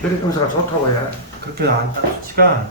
혈액검사가 좋다고 해. 그렇게 수치가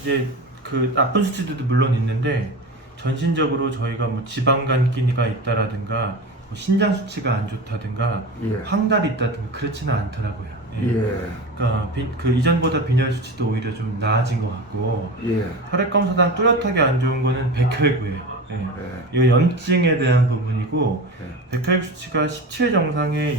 이제 그 나쁜 수치들도 물론 있는데 전신적으로 저희가 뭐 지방간 끼니가 있다라든가 뭐 신장 수치가 안 좋다든가 예. 황달이 있다든가 그렇지는 않더라고요. 예. 예. 그러니까 그 이전보다 빈혈 수치도 오히려 좀 나아진 것 같고 예. 혈액검사상 뚜렷하게 안 좋은 거는 백혈구예요. 예. 예. 이거 염증에 대한 부분이고 예. 백혈구 수치가 17 정상에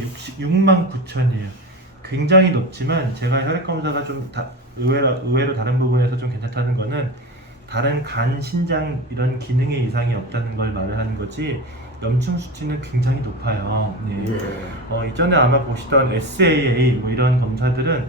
6만 9천이에요. 굉장히 높지만 제가 혈액검사가 좀 의외로 다른 부분에서 좀 괜찮다는 거는 다른 간, 신장 이런 기능에 이상이 없다는 걸 말을 하는 거지 염증 수치는 굉장히 높아요. 네. 예. 이전에 아마 보시던 SAA 뭐 이런 검사들은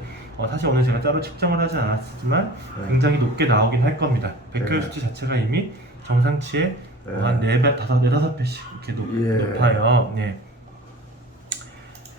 사실 오늘 제가 따로 측정을 하지 않았지만 굉장히 높게 나오긴 할 겁니다. 백혈 예. 수치 자체가 이미 정상치에 예. 한 4배, 5배씩 이렇게 예. 높아요. 네.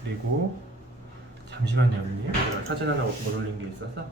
그리고 잠시만요, 언니. 제가 사진 하나 못 올린 게 있어서.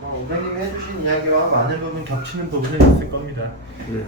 원장님이 해주신 이야기와 많은 부분 겹치는 부분은 있을 겁니다. 예.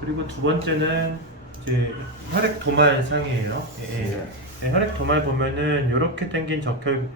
그리고 두 번째는 이제 혈액 도말상이에요. 예. 예, 혈액 도말 보면은 이렇게 생긴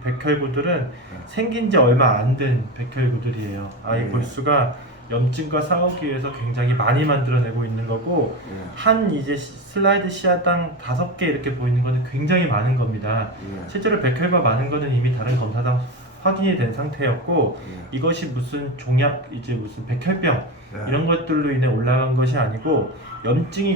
백혈구들은 생긴 지 얼마 안 된 백혈구들이에요. 아이 골수가 염증과 싸우기 위해서 굉장히 많이 만들어내고 있는 거고 한 이제 슬라이드 시야당 5개 이렇게 보이는 거는 굉장히 많은 겁니다. 실제로 백혈구가 많은 거는 이미 다른 검사당 확인이 된 상태였고 이것이 무슨 종약 이제 무슨 백혈병 이런 것들로 인해 올라간 것이 아니고 염증이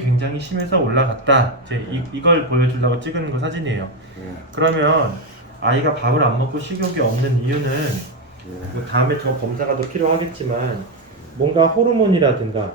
굉장히 심해서 올라갔다. 이제 이걸 보여주려고 찍은 거 사진이에요. 그러면 아이가 밥을 안 먹고 식욕이 없는 이유는 뭐 다음에 더 검사가 더 필요하겠지만 뭔가 호르몬이라든가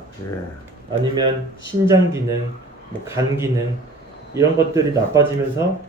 아니면 신장 기능, 뭐 간 기능 이런 것들이 나빠지면서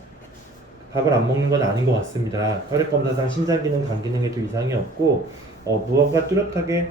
밥을 안 먹는 건 아닌 것 같습니다. 혈액검사상 신장 기능, 간 기능에도 이상이 없고 무언가 뚜렷하게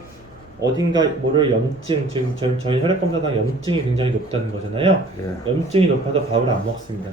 어딘가 모를 염증, 지금 저희 혈액검사상 염증이 굉장히 높다는 거잖아요. 염증이 높아서 밥을 안 먹습니다.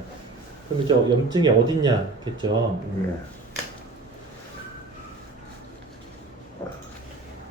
그럼 이제 염증이 어딨냐겠죠.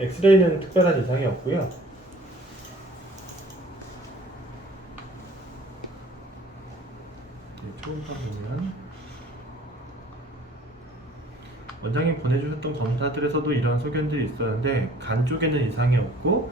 엑스레이는 특별한 이상이 없고요. 초음파 보면 원장님 보내주셨던 검사들에서도 이런 소견들이 있었는데 간 쪽에는 이상이 없고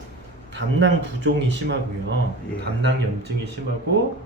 담낭 부종이 심하고요. 담낭 염증이 심하고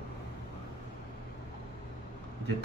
이제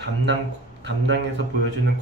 담낭에서 보여주는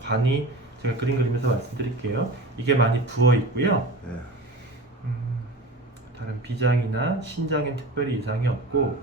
관이 제가 그림 그리면서 말씀드릴게요. 이게 많이 부어 있고요. 다른 비장이나 신장엔 특별히 이상이 없고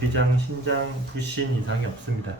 비장, 신장, 부신 이상이 없습니다.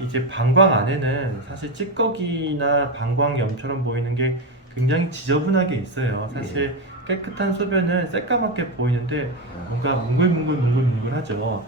이제 방광 안에는 사실 찌꺼기나 방광염처럼 보이는 게 굉장히 지저분하게 있어요. 사실 깨끗한 소변은 새까맣게 보이는데 뭔가 뭉글뭉글하죠.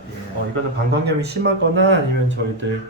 이거는 방광염이 심하거나 아니면 저희들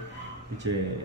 이제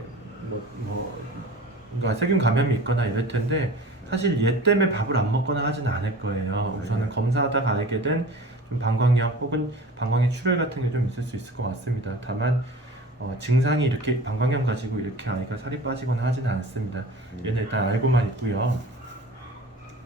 뭔가 세균 감염이 있거나 이럴 텐데 사실 얘 때문에 밥을 안 먹거나 하지는 않을 거예요. 우선은 검사하다가 알게 된 좀 방광염 혹은 방광의 출혈 같은 게 좀 있을 수 있을 것 같습니다. 다만 증상이 이렇게 방광염 가지고 이렇게 아이가 살이 빠지거나 하지는 않습니다. 얘는 일단 알고만 있고요.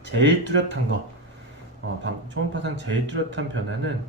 제일 뚜렷한 거 초음파상 제일 뚜렷한 변화는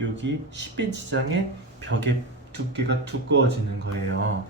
여기 10인치장의 벽의 두께가 두꺼워지는 거예요.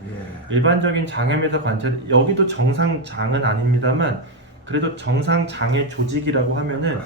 일반적인 장염에서 관찰 여기도 정상 장은 아닙니다만 그래도 정상 장의 조직이라고 하면은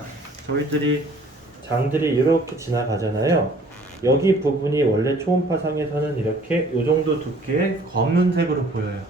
저희들이 장들이 이렇게 지나가잖아요. 여기 부분이 원래 초음파상에서는 이렇게 이 정도 두께의 검은색으로 보여요.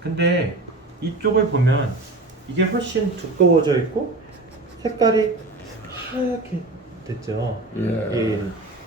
근데 이쪽을 보면 이게 훨씬 두꺼워져 있고 색깔이 하얗게 됐죠.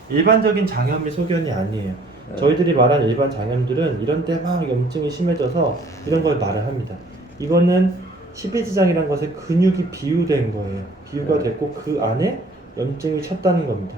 일반적인 장염이 소견이 아니에요. 저희들이 말한 일반 장염들은 이런 때 막 염증이 심해져서 이런 걸 말을 합니다. 이거는 12지장이라는 것에 근육이 비유된 거예요. 비유가 됐고 그 안에 염증이 쳤다는 겁니다.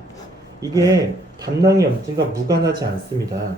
이게 담낭의 염증과 무관하지 않습니다.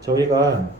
저희가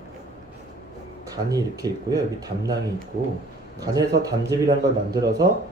간이 이렇게 있고요. 여기 담낭이 있고 간에서 담즙이라는 걸 만들어서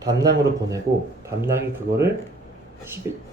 담낭으로 보내고 담낭이 그거를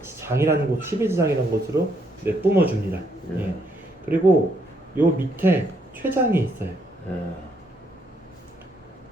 장이라는 곳, 12지장이라는 곳으로 내뿜어 줍니다. 예. 그리고 요 밑에 췌장이 있어요.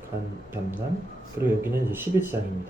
간, 담낭, 그리고 여기는 이제 12지장입니다.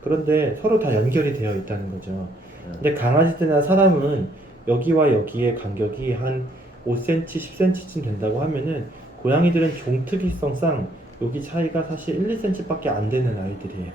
그런데 서로 다 연결이 되어 있다는 거죠. 근데 강아지들이나 사람은 여기와 여기의 간격이 한 5cm, 10cm쯤 된다고 하면은 고양이들은 종특이성상 여기 차이가 사실 1, 2cm 밖에 안 되는 아이들이에요.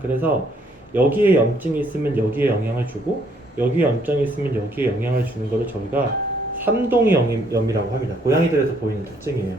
그래서 여기에 염증이 있으면 여기에 영향을 주고 여기에 염증이 있으면 여기에 영향을 주는 거를 저희가 삼동염이라고 합니다. 고양이들에서 보이는 특징이에요.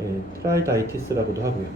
예, 트라이다이티스라고도 하고요.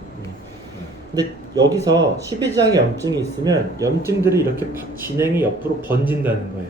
근데 여기서 12지장에 염증이 있으면 염증들이 이렇게 진행이 옆으로 번진다는 거예요.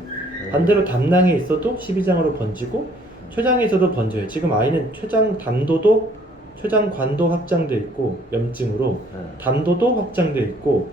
반대로 담낭에 있어도 12지장으로 번지고 췌장에 있어도 번져요. 지금 아이는 췌장 담도도 췌장관도 확장돼 있고 염증으로 담도도 확장돼 있고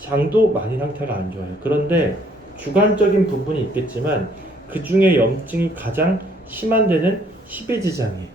장도 많이 상태가 안 좋아요. 그런데 주관적인 부분이 있겠지만 그 중에 염증이 가장 심한 데는 12지장이에요.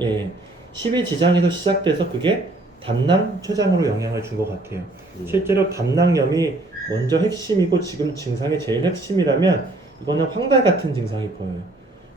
예, 12지장에서 시작돼서 그게 담낭, 췌장으로 영향을 준 것 같아요. 실제로 담낭염이 먼저 핵심이고 지금 증상의 제일 핵심이라면 이거는 황달 같은 증상이 보여요.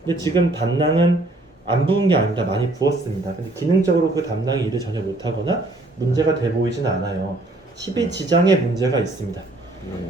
근데 지금 담낭은 안 부은 게 아닙니다. 많이 부었습니다. 근데 기능적으로 그 담낭이 일을 전혀 못하거나 문제가 돼 보이진 않아요. 12지장에 문제가 있습니다.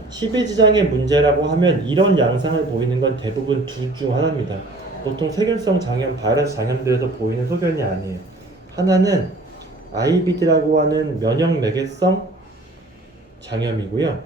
12지장의 문제라고 하면 이런 양상을 보이는 건 대부분 둘 중 하나입니다. 보통 세균성 장염, 바이러스 장염들에서 보이는 소견이 아니에요. 하나는 IBD라고 하는 면역매개성 장염이고요.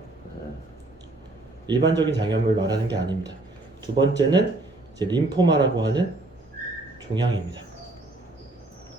일반적인 장염을 말하는 게 아닙니다. 두 번째는 이제 림포마라고 하는 종양입니다.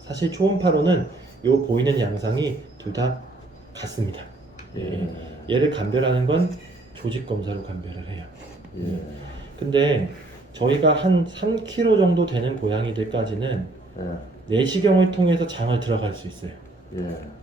사실 초음파로는 요 보이는 양상이 둘 다 같습니다. 얘를 감별하는 건 조직 검사로 감별을 해요. 근데 저희가 한 3kg 정도 되는 고양이들까지는 내시경을 통해서 장을 들어갈 수 있어요.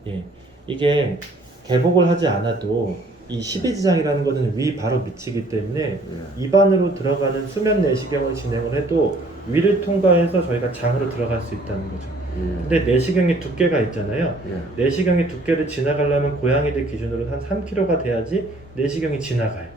예. 이게 개복을 하지 않아도 이 12지장이라는 것은 위 바로 미치기 때문에 입안으로 들어가는 수면 내시경을 진행을 해도 위를 통과해서 저희가 장으로 들어갈 수 있다는 거죠. 근데 내시경의 두께가 있잖아요. 내시경의 두께를 지나가려면 고양이들 기준으로 한 3kg가 돼야지 내시경이 지나가요.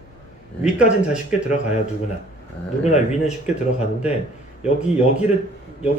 위까지는 다 쉽게 들어가요. 누구나 위는 쉽게 들어가는데 여기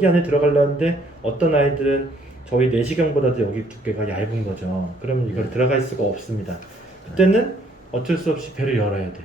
안에 들어가려는데 어떤 아이들은 저희 내시경보다도 여기 두께가 얇은 거죠. 그러면 이걸 들어갈 수가 없습니다. 그때는 어쩔 수 없이 배를 열어야 돼.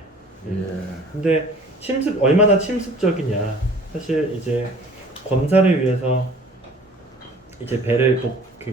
근데 얼마나 침습적이냐. 사실 이제 검사를 위해서 이제 배를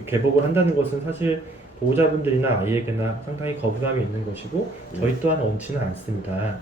개복을 한다는 것은 사실 보호자분들이나 아이에게나 상당히 거부감이 있는 것이고 저희 또한 원치는 않습니다.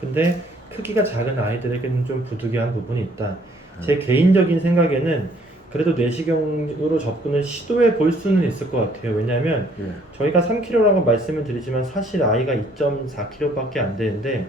근데 크기가 작은 아이들에게는 좀 부득이한 부분이 있다. 제 개인적인 생각에는 그래도 내시경으로 접근을 시도해 볼 수는 있을 것 같아요. 왜냐하면 저희가 3kg라고 말씀을 드리지만 사실 아이가 2.4kg밖에 안 되는데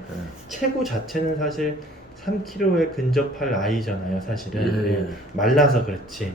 체구 자체는 사실 3kg에 근접할 아이잖아요. 사실은 말라서 그렇지.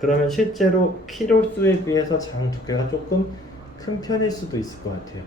그러면 실제로 키로수에 비해서 장 두께가 조금 큰 편일 수도 있을 것 같아요.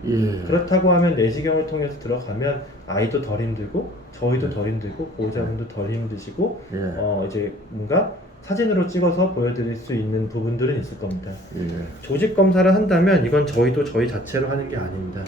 그렇다고 하면 내시경을 통해서 들어가면 아이도 덜 힘들고 저희도 덜 힘들고 보호자분도 덜 힘드시고 이제 뭔가 사진으로 찍어서 보여드릴 수 있는 부분들은 있을 겁니다. 조직 검사를 한다면 이건 저희도 저희 자체로 하는 게 아닙니다.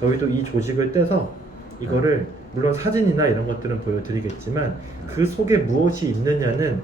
저희도 이 조직을 떼서 이거를 물론 사진이나 이런 것들은 보여드리겠지만 그 속에 무엇이 있느냐는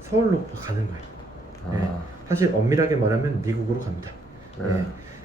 서울로 가는 거예요. 사실 엄밀하게 말하면 미국으로 갑니다.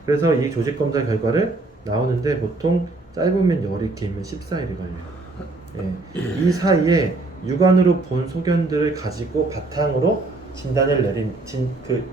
그래서 이 조직 검사 결과를 나오는데 보통 짧으면 열흘, 길면 14일이 걸려요. 이 사이에 육안으로 본 소견들을 가지고 바탕으로 진단을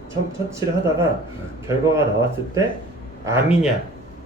처치를 하다가 결과가 나왔을 때 암이냐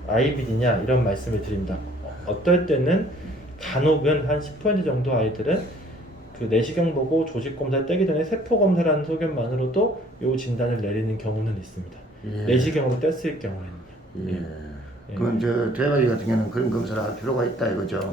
IBD냐 이런 말씀을 드립니다. 어떨 때는 간혹은 한 10% 정도 아이들은 그 내시경 보고 조직 검사를 떼기 전에 세포 검사라는 소견만으로도 이 진단을 내리는 경우는 있습니다. 내시경으로 뗐을 경우에는요. 그럼 저 대가리 같은 경우는 그런 검사를 할 필요가 있다 이거죠.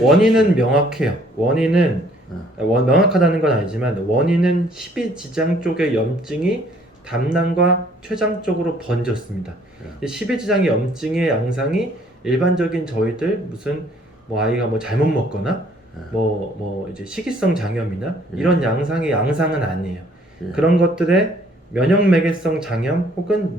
원인은 명확해요. 원인은 명확하다는 건 아니지만 원인은 12지장 쪽의 염증이 담낭과 췌장 쪽으로 번졌습니다. 12지장의 염증의 양상이 일반적인 저희들 무슨 뭐 아이가 뭐 잘못 먹거나 뭐 이제 식이성 장염이나 이런 양상은 아니에요. 예. 그런 것들의 면역매개성 장염 혹은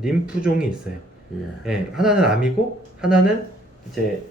림프종이 있어요. 예. 예, 하나는 암이고 하나는 이제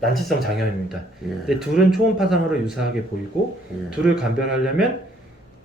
난치성 장염입니다. 예. 근데 둘은 초음파상으로 유사하게 보이고 예. 둘을 감별하려면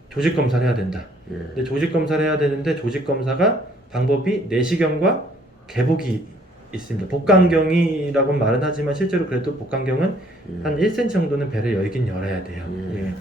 조직 검사를 해야 된다. 예. 근데 조직 검사를 해야 되는데 조직 검사가 방법이 내시경과 개복이 있습니다. 복강경이라고는 말은 하지만 실제로 그래도 복강경은 예. 한 1cm 정도는 배를 열긴 열어야 돼요. 예. 예.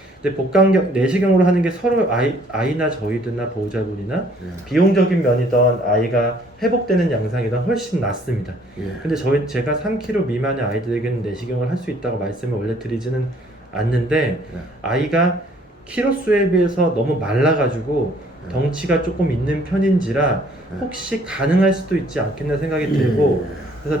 근데 복강경 내시경으로 하는 게 서로 아이나 저희들나 보호자분이나 예. 비용적인 면이던 아이가 회복되는 양상이던 훨씬 낫습니다. 예. 근데 제가 3kg 미만의 아이들에게는 내시경을 할 수 있다고 말씀을 원래 드리지는 않는데 예. 아이가 키로수에 비해서 너무 말라가지고 덩치가 조금 있는 편인지라 혹시 가능할 수도 있지 않겠나 생각이 들고 그래서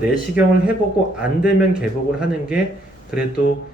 내시경을 해보고 안 되면 개복을 하는 게 그래도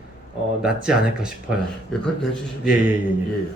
낫지 않을까 싶어요. 예, 그렇게 해주십시오. 예. 예.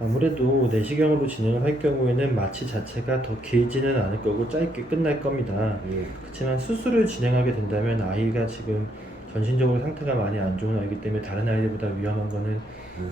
아무래도 내시경으로 진행을 할 경우에는 마취 자체가 더 길지는 않을 거고 짧게 끝날 겁니다. 예. 그렇지만 수술을 진행하게 된다면 아이가 지금 전신적으로 상태가 많이 안 좋은 아이기 때문에 다른 아이들보다 위험한 거는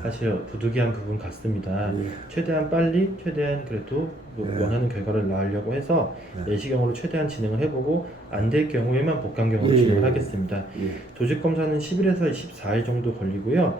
사실 부득이한 부분 같습니다. 예. 최대한 빨리, 최대한 그래도 원하는 결과를 낳으려고 해서 내시경으로 최대한 진행을 해보고 안 될 경우에만 복강경으로 진행을 하겠습니다. 예. 조직 검사는 10일에서 24일 정도 걸리고요.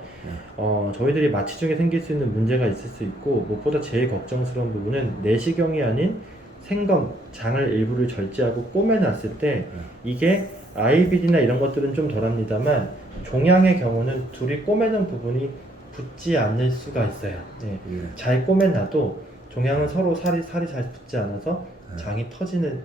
저희들이 마취 중에 생길 수 있는 문제가 있을 수 있고 무엇보다 제일 걱정스러운 부분은 내시경이 아닌 생검, 장을 일부를 절제하고 꼬매놨을 때 이게 IBD나 이런 것들은 좀 덜합니다만 종양의 경우는 둘이 꼬매는 부분이 붙지 않을 수가 있어요. 네. 잘 꼬매놔도 종양은 서로 살이 잘 붙지 않아서 장이 터지는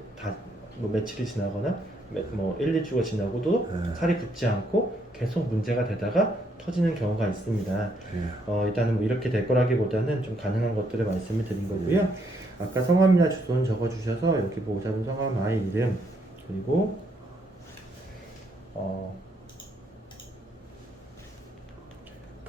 뭐 며칠이 지나거나 뭐 1, 2주가 지나고도 살이 붙지 않고 계속 문제가 되다가 터지는 경우가 있습니다. 일단은 뭐 이렇게 될 거라기보다는 좀 가능한 것들을 말씀을 드린 거고요. 아까 성함이나 주소는 적어주셔서 여기 보호자분 성함, 아이 이름 그리고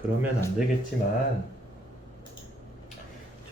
그러면 안 되겠지만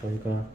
저희가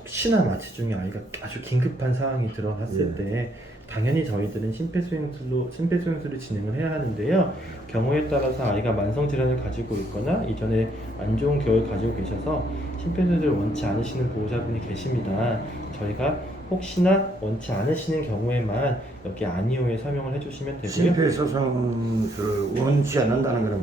혹시나 마취 중에 아이가 아주 긴급한 상황이 들어갔을 때 당연히 저희들은 심폐소생술을 진행을 해야 하는데요. 경우에 따라서 아이가 만성질환을 가지고 있거나 이전에 안 좋은 기억을 가지고 계셔서 심폐소생술을 원치 않으시는 보호자분이 계십니다. 저희가 혹시나 원치 않으시는 경우에만 여기 아니오에 설명을 해주시면 되고요. 심폐소생술을 원치 않는다는 것은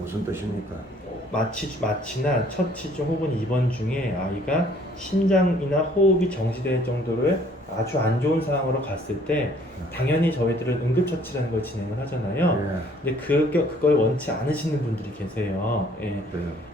무슨 뜻입니까? 마취나 처치중 혹은 입원 중에 아이가 심장이나 호흡이 정지될 정도로 아주 안 좋은 상황으로 갔을 때 당연히 저희들은 응급처치라는 걸 진행을 하잖아요. 근데 그걸 원치 않으시는 분들이 계세요.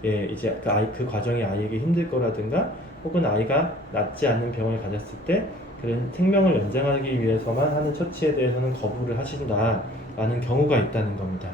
이제 그 과정이 아이에게 힘들 거라든가 혹은 아이가 낫지 않는 병을 가졌을 때 그런 생명을 연장하기 위해서만 하는 처치에 대해서는 거부를 하신다라는 경우가 있다는 겁니다.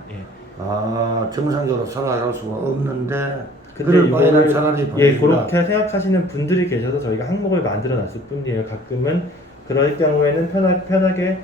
정상적으로 살아갈 수가 없는데 근데 그럴 바에는 차라리 그렇게 생각하시는 분들이 계셔서 저희가 항목을 만들어 놨을 뿐이에요. 가끔은 그럴 경우에는 편하게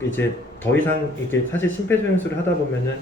이제 더 이상 이게 사실 심폐소생술을 하다 보면은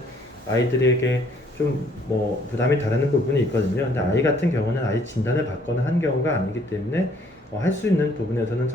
아이들에게 좀 뭐 부담이 다르는 부분이 있거든요. 근데 아이 같은 경우는 아이 진단을 받거나 한 경우가 아니기 때문에 할 수 있는 부분에서는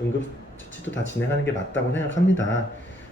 응급 처치도 다 진행하는 게 맞다고 생각합니다.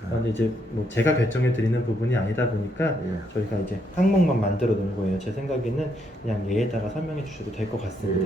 근데 이제 뭐 제가 결정해 드리는 부분이 아니다 보니까 저희가 이제 항목만 만들어 놓은 거예요. 제 생각에는 그냥 얘에다가 설명해 주셔도 될 것 같습니다.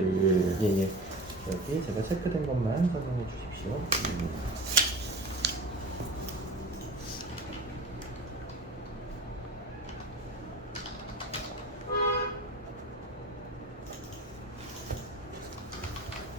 여기 제가 체크된 것만 설명해 주십시오.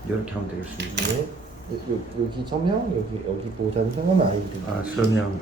이렇게 하면 되겠습니다. 네. 여기 서명, 여기 보호자는 성함은 아이들. 아, 서명.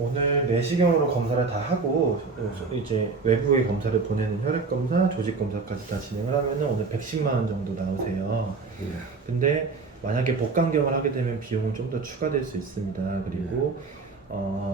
오늘 내시경으로 검사를 다 하고 이제 외부에 검사를 보내는 혈액 검사, 조직 검사까지 다 진행을 하면은 오늘 110만 원 정도 나오세요. 예. 근데 만약에 복강경을 하게 되면 비용은 좀 더 추가될 수 있습니다. 그리고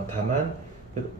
다만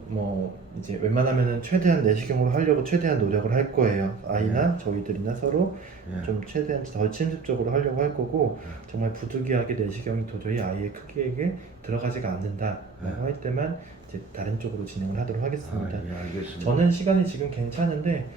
뭐 이제 웬만하면은 최대한 내시경으로 하려고 최대한 노력을 할 거예요. 아이나 저희들이나 서로 예. 좀 최대한 더 침습적으로 하려고 할 거고, 정말 부득이하게 내시경이 도저히 아이의 크기에게 들어가지가 않는다라고 할 때만 이제 다른 쪽으로 진행을 하도록 아, 하겠습니다. 예, 알겠습니다. 저는 시간이 지금 괜찮은데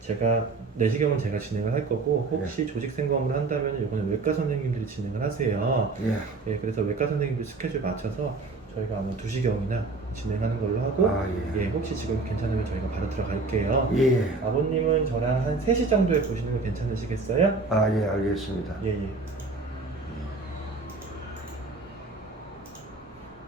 제가 내시경은 제가 진행을 할 거고, 혹시 조직 생검을 한다면 이거는 외과 선생님들이 진행을 하세요. 예. 예, 그래서 외과 선생님들 스케줄 맞춰서 저희가 아마 2시경이나 진행하는 걸로 하고, 아, 예. 예, 혹시 지금 괜찮으면 저희가 바로 들어갈게요. 예. 아버님은 저랑 한 3시 정도에 보시는 거 괜찮으시겠어요? 아, 예, 알겠습니다. 예, 예.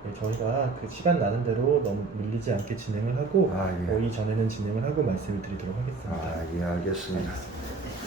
예, 저희가 그 시간 나는 대로 너무 밀리지 않게 진행을 하고, 아, 예. 이전에는 진행을 하고 말씀을 드리도록 하겠습니다. 아, 예, 알겠습니다.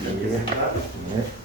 예. 알겠습니다. 예.